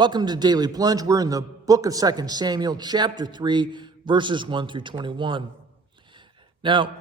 Welcome to Daily Plunge. We're in the book of 2 Samuel, chapter 3, verses 1 through 21. Now,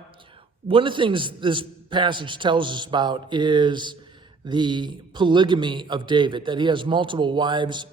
one of the things this passage tells us about is the polygamy of David, that he has multiple wives.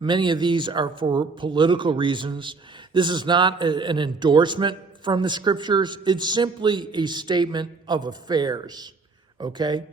Many of these are for political reasons. This is not an endorsement from the scriptures. It's simply a statement of affairs, okay?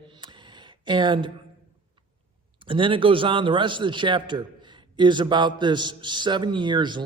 And then it goes on. The rest of the chapter is about this 7 years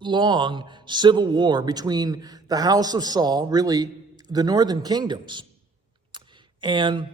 long civil war between the house of Saul, really the northern kingdoms, and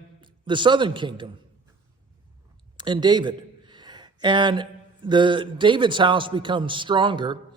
the southern kingdom, and David. And David's house becomes stronger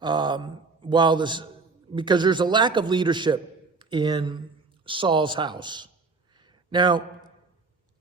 because there's a lack of leadership in Saul's house. Now,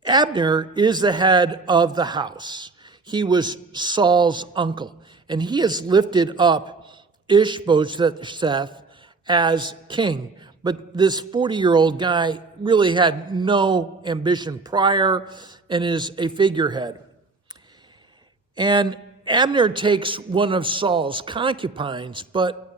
Abner is the head of the house. He was Saul's uncle, and he has lifted up Ishbosheth as king. But this 40-year-old guy really had no ambition prior and is a figurehead. And Abner takes one of Saul's concubines, but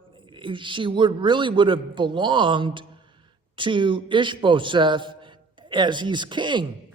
she would have belonged to Ishbosheth as he's king.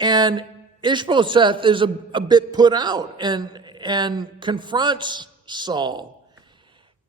And Ishbosheth is a bit put out and confronts Saul.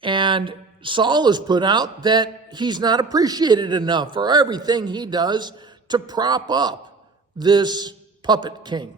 And Saul is put out that he's not appreciated enough for everything he does to prop up this puppet king.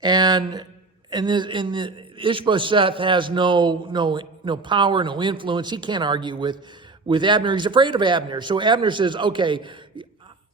And Ishbosheth has no power, no influence. He can't argue with Abner. He's afraid of Abner. So Abner says, okay,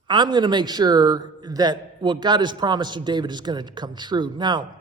I'm going to make sure that what God has promised to David is going to come true. Now,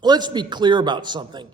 let's be clear about something.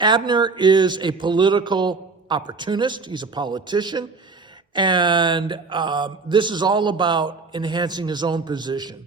Abner is a political opportunist. He's a politician. And this is all about enhancing his own position.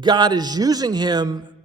God is using him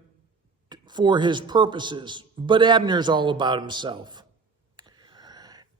for his purposes, but Abner's all about himself.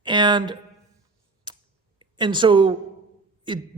And so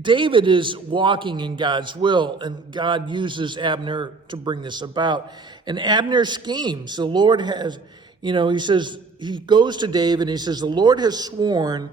David is walking in God's will, and God uses Abner to bring this about. And Abner schemes. The Lord has, he goes to David and he says, the Lord has sworn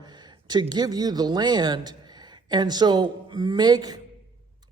to give you the land. And so make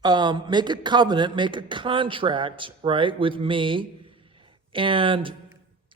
a covenant, make a contract, right, with me. And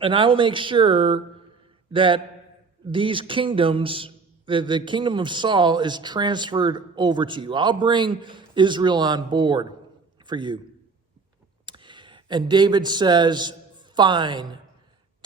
I will make sure that these kingdoms, the kingdom of Saul, is transferred over to you. I'll bring Israel on board for you. And David says, fine,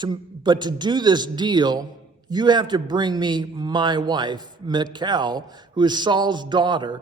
but to do this deal, you have to bring me my wife, Michal, who is Saul's daughter,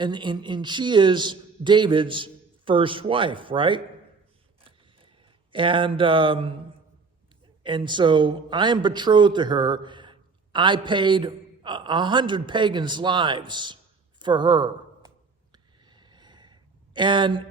and she is David's first wife, right? And so I am betrothed to her. I paid 100 pagans' lives for her. And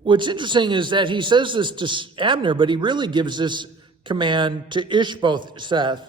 what's interesting is that he says this to Abner, but he really gives this command to Ishbosheth,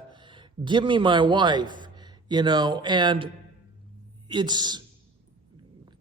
give me my wife, and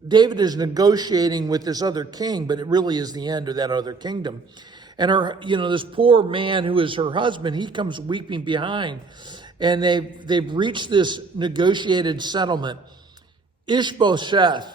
David is negotiating with this other king, but it really is the end of that other kingdom. And her, this poor man who is her husband, he comes weeping behind. And they've reached this negotiated settlement. Ishbosheth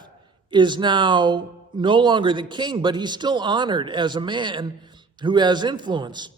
is now no longer the king, but he's still honored as a man who has influence.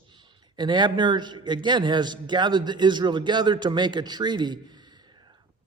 And Abner, again, has gathered Israel together to make a treaty.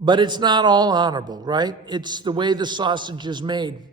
But it's not all honorable, right? It's the way the sausage is made.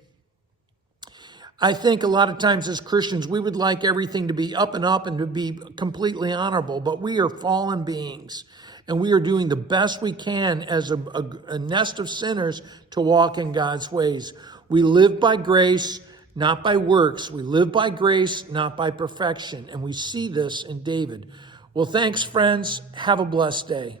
I think a lot of times as Christians, we would like everything to be up and up and to be completely honorable, but we are fallen beings. And we are doing the best we can as a nest of sinners to walk in God's ways. We live by grace, not by works. We live by grace, not by perfection. And we see this in David. Well, thanks, friends. Have a blessed day.